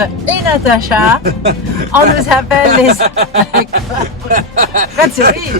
et Natacha. On nous appelle les... Pourquoi tu ris?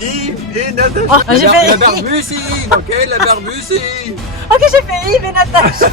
Yves et Natacha. Oh, j'ai fait La barbu, c'est Yves, OK? La barbu, c'est Yves. OK, j'ai fait Yves et Natacha.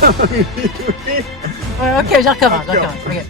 Ouais, OK, je recommence. OK.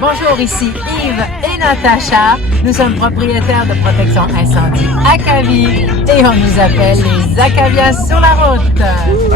Bonjour, ici Yves et Natacha. Nous sommes propriétaires de protection incendie Acavi et on nous appelle les Acavias sur la route.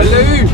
Elle l'a eu.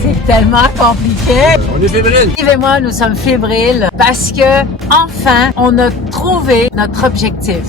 C'est tellement compliqué. On est fébrile. Yves et moi, nous sommes fébriles parce que, enfin, on a trouvé notre objectif.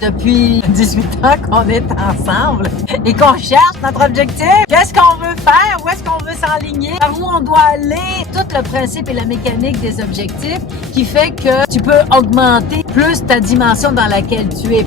Depuis 18 ans qu'on est ensemble et qu'on cherche notre objectif. Qu'est-ce qu'on veut faire? Où est-ce qu'on veut s'enligner? Par où on doit aller? Tout le principe et la mécanique des objectifs qui fait que tu peux augmenter plus ta dimension dans laquelle tu es.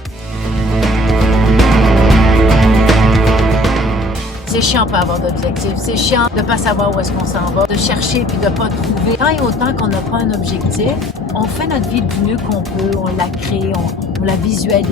C'est chiant de pas avoir d'objectif, c'est chiant de pas savoir où est-ce qu'on s'en va, de chercher puis de pas trouver. Tant et autant qu'on n'a pas un objectif, on fait notre vie du mieux qu'on peut, on la crée, on la visualise.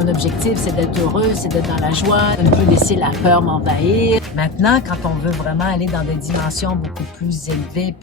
Mon objectif, c'est d'être heureux, c'est d'être dans la joie, de ne plus laisser la peur m'envahir. Maintenant, quand on veut vraiment aller dans des dimensions beaucoup plus élevées,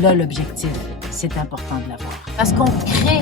là, l'objectif, c'est important de l'avoir. Parce qu'on crée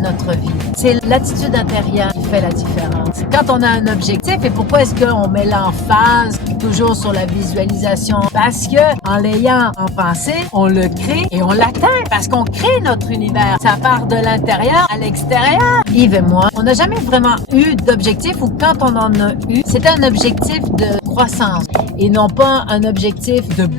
notre vie. C'est l'attitude intérieure qui fait la différence. Quand on a un objectif, et pourquoi est-ce qu'on met l'emphase toujours sur la visualisation? Parce que en l'ayant en pensée, on le crée et on l'atteint. Parce qu'on crée notre univers. Ça part de l'intérieur à l'extérieur. Yves et moi, on n'a jamais vraiment eu d'objectif ou quand on en a eu, c'était un objectif de croissance et non pas un objectif de but.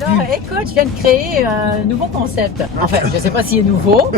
Là, écoute, je viens de créer un nouveau concept. Enfin, je ne sais pas s'il est nouveau.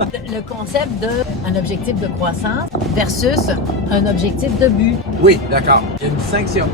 Le concept d'un objectif de croissance versus un objectif de but. Oui, d'accord. Il y a une distinction.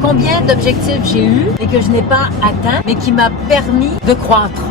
Combien d'objectifs j'ai eu et que je n'ai pas atteint, mais qui m'a permis de croître?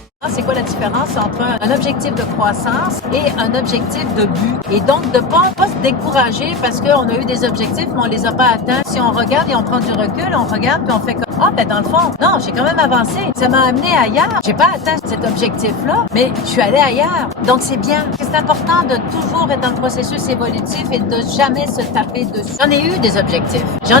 C'est quoi la différence entre un objectif de croissance et un objectif de but? Et donc, de ne pas se décourager parce qu'on a eu des objectifs, mais on les a pas atteints. Si on regarde et on prend du recul, on regarde puis on fait comme « Ah, ben dans le fond, non, j'ai quand même avancé. Ça m'a amené ailleurs. J'ai pas atteint cet objectif-là, mais je suis allé ailleurs. » Donc, c'est bien. C'est important de toujours être dans le processus évolutif et de jamais se taper dessus. J'en ai eu des objectifs. J'en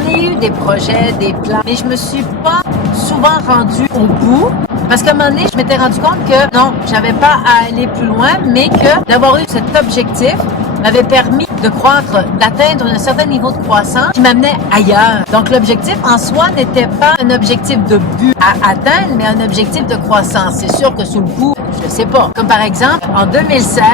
ai eu des projets, des plans, mais je me suis pas souvent rendue au bout. Parce qu'à un moment donné, je m'étais rendu compte que non, j'avais pas à aller plus loin, mais que d'avoir eu cet objectif m'avait permis de croître, d'atteindre un certain niveau de croissance qui m'amenait ailleurs. Donc l'objectif en soi n'était pas un objectif de but à atteindre, mais un objectif de croissance. C'est sûr que sous le coup, je sais pas. Comme par exemple, en 2016,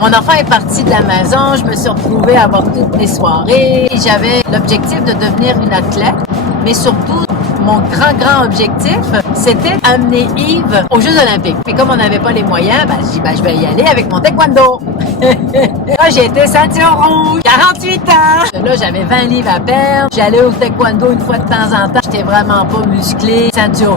mon enfant est parti de la maison, je me suis retrouvée à avoir toutes mes soirées et j'avais l'objectif de devenir une athlète, mais surtout mon grand objectif, c'était amener Yves aux Jeux Olympiques. Et comme on n'avait pas les moyens, je dis, je vais y aller avec mon taekwondo. Là, j'ai été ceinture rouge, 48 ans. Là, j'avais 20 livres à perdre. J'allais au taekwondo une fois de temps en temps. J'étais vraiment pas musclée, ceinture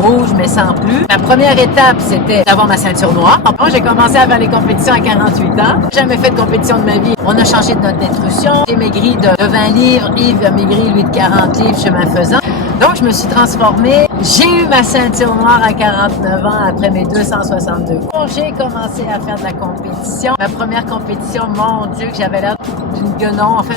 rouge, mais sans plus. Ma première étape, c'était d'avoir ma ceinture noire. Après, j'ai commencé à faire les compétitions à 48 ans. J'ai jamais fait de compétition de ma vie. On a changé de notre nutrition. J'ai maigri de 20 livres. Yves a maigri, lui, de 40 livres, chemin faisant. Donc, je me suis transformée. J'ai eu ma ceinture noire à 49 ans après mes 262 cours. J'ai commencé à faire de la compétition. Ma première compétition, mon Dieu, que j'avais l'air d'une guenon. Enfin,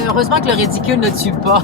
heureusement que le ridicule ne tue pas.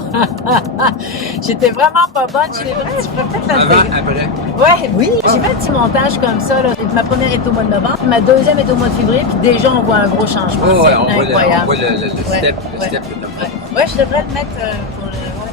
J'étais vraiment pas bonne. Je peux peut-être la Avant, après. Ouais, oui. J'ai fait un petit montage comme ça. Là. Ma première est au mois de novembre. Ma deuxième est au mois de février. Puis déjà, on voit un gros changement. Oh, ouais, c'est incroyable. On voit le step. Le step que t'as fait. Ouais, je devrais le mettre pour le... Ouais.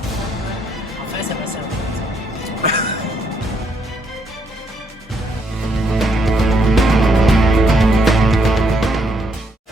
Enfin, ça va servir.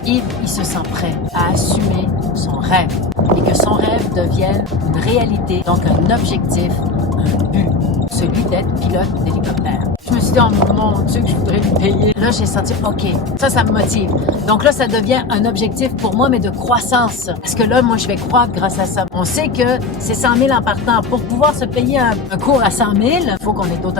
Yves, il se sent prêt à assumer son rêve et que son rêve devienne une réalité, donc un objectif, un but, celui d'être pilote d'hélicoptère. Je me suis dit, oh mon Dieu, que je voudrais lui payer. Là, j'ai senti, OK, ça me motive. Donc là, ça devient un objectif pour moi, mais de croissance. Parce que là, moi, je vais croître grâce à ça. On sait que c'est 100 000 en partant. Pour pouvoir se payer un cours à 100 000, il faut qu'on ait d'autres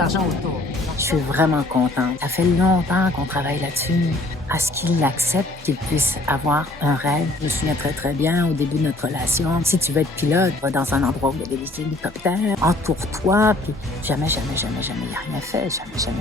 argent autour. Je suis vraiment contente. Ça fait longtemps qu'on travaille là-dessus. à ce qu'il accepte qu'il puisse avoir un rêve. Je me souviens très très bien au début de notre relation. Si tu veux être pilote, va dans un endroit où il y a des hélicoptères, entoure-toi, puis jamais, il n'a rien fait.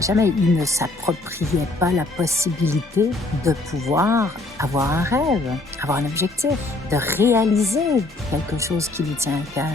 Jamais. Il ne s'appropriait pas la possibilité de pouvoir avoir un rêve, avoir un objectif, de réaliser quelque chose qui lui tient à cœur.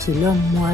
Puis là, moi,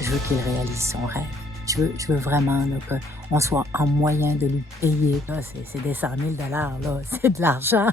je veux qu'il réalise son rêve. Je veux vraiment qu'on soit en moyen de lui payer. Là, c'est des 100 000 là, c'est de l'argent.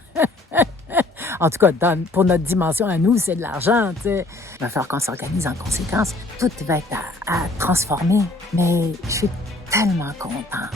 En tout cas, pour notre dimension à nous, c'est de l'argent, tu sais. Il va falloir qu'on s'organise en conséquence. Tout va être à transformer. Mais je suis tellement contente,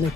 là,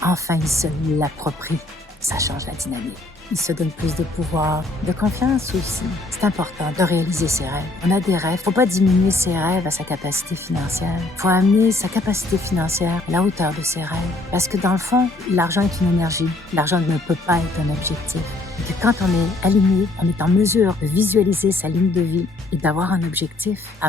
qu'enfin il se l'approprie. Ça change la dynamique. Il se donne plus de pouvoir, de confiance aussi. C'est important de réaliser ses rêves. On a des rêves. Faut pas diminuer ses rêves à sa capacité financière. Faut amener sa capacité financière à la hauteur de ses rêves. Parce que dans le fond, l'argent est une énergie. L'argent ne peut pas être un objectif. Et que quand on est aligné, on est en mesure de visualiser sa ligne de vie et d'avoir un objectif, à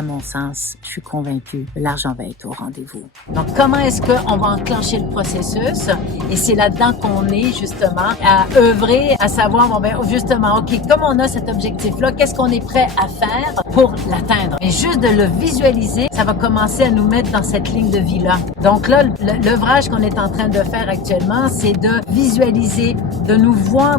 mon sens, je suis convaincue que l'argent va être au rendez-vous. Donc, comment est-ce qu'on va enclencher le processus? Et c'est là-dedans qu'on est, justement, à œuvrer, à savoir, justement, OK, comme on a cet objectif-là, qu'est-ce qu'on est prêt à faire pour l'atteindre? Et juste de le visualiser, ça va commencer à nous mettre dans cette ligne de vie-là. Donc là, l'œuvrage qu'on est en train de faire actuellement, c'est de visualiser, de nous voir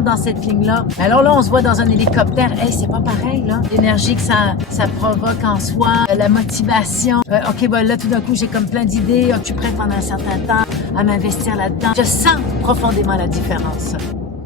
dans cette ligne-là. Alors là, on se voit dans un hélicoptère. Hey, c'est pas pareil, là. L'énergie que ça provoque en soi, la motivation. OK, là, tout d'un coup, j'ai comme plein d'idées. Je suis prête pendant un certain temps à m'investir là-dedans. Je sens profondément la différence.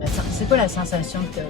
Mais c'est quoi la sensation que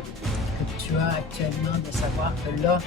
tu as actuellement de savoir que là,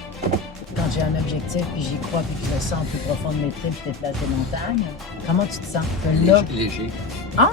quand j'ai un objectif, puis j'y crois, puis que je le sens au plus profond de mes tripes, je déplace des montagnes, comment tu te sens? Que là... Léger. Ah!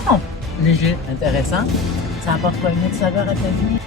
Léger. Intéressant. Ça apporte pas une autre saveur à ta vie?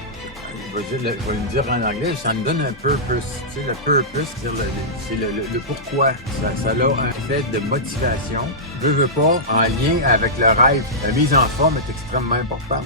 Je vais le dire en anglais, ça me donne un purpose. Tu sais, le purpose, c'est le pourquoi. Ça a un effet de motivation. Veux pas, en lien avec le rêve. La mise en forme est extrêmement importante.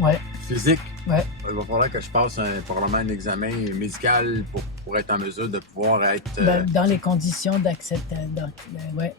Ouais. Physique. Ouais. Il va falloir que je passe probablement un examen médical pour être en mesure de pouvoir être... Dans les conditions d'acceptation. Ouais.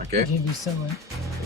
OK. J'ai vu ça, ouais.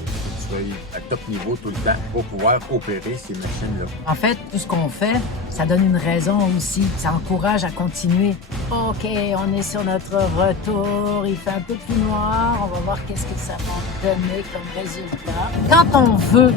Tu sois à top niveau tout le temps pour pouvoir opérer ces machines-là. En fait, tout ce qu'on fait, ça donne une raison aussi. Ça encourage à continuer. OK, on est sur notre retour. Il fait un peu plus noir. On va voir qu'est-ce que ça va donner comme résultat. Quand on veut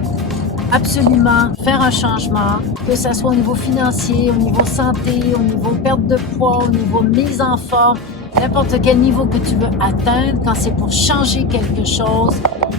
absolument faire un changement, que ça soit au niveau financier, au niveau santé, au niveau perte de poids, au niveau mise en forme, n'importe quel niveau que tu veux atteindre, quand c'est pour changer quelque chose,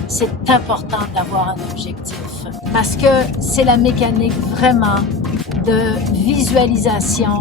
c'est important d'avoir un objectif. Parce que c'est la mécanique vraiment de visualisation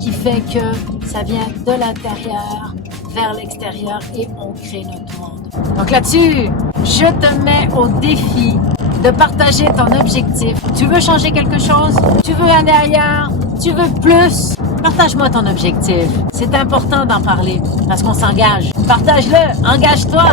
qui fait que ça vient de l'intérieur vers l'extérieur et on crée notre monde. Donc là-dessus, je te mets au défi de partager ton objectif. Tu veux changer quelque chose? Tu veux aller ailleurs? Tu veux plus? Partage-moi ton objectif. C'est important d'en parler parce qu'on s'engage. Partage-le, engage-toi.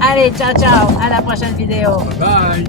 Allez, ciao, ciao. À la prochaine vidéo. Bye!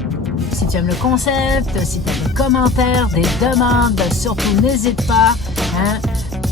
Si tu aimes le concept, si tu as des commentaires, des demandes, surtout n'hésite pas.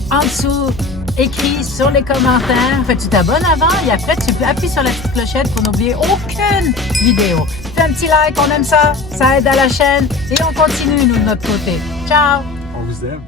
En dessous, écris sur les commentaires. Tu t'abonnes avant et après tu peux appuyer sur la petite clochette pour n'oublier aucune vidéo. Fais un petit like, on aime ça. Ça aide à la chaîne et on continue, nous, de notre côté. Ciao! On vous aime.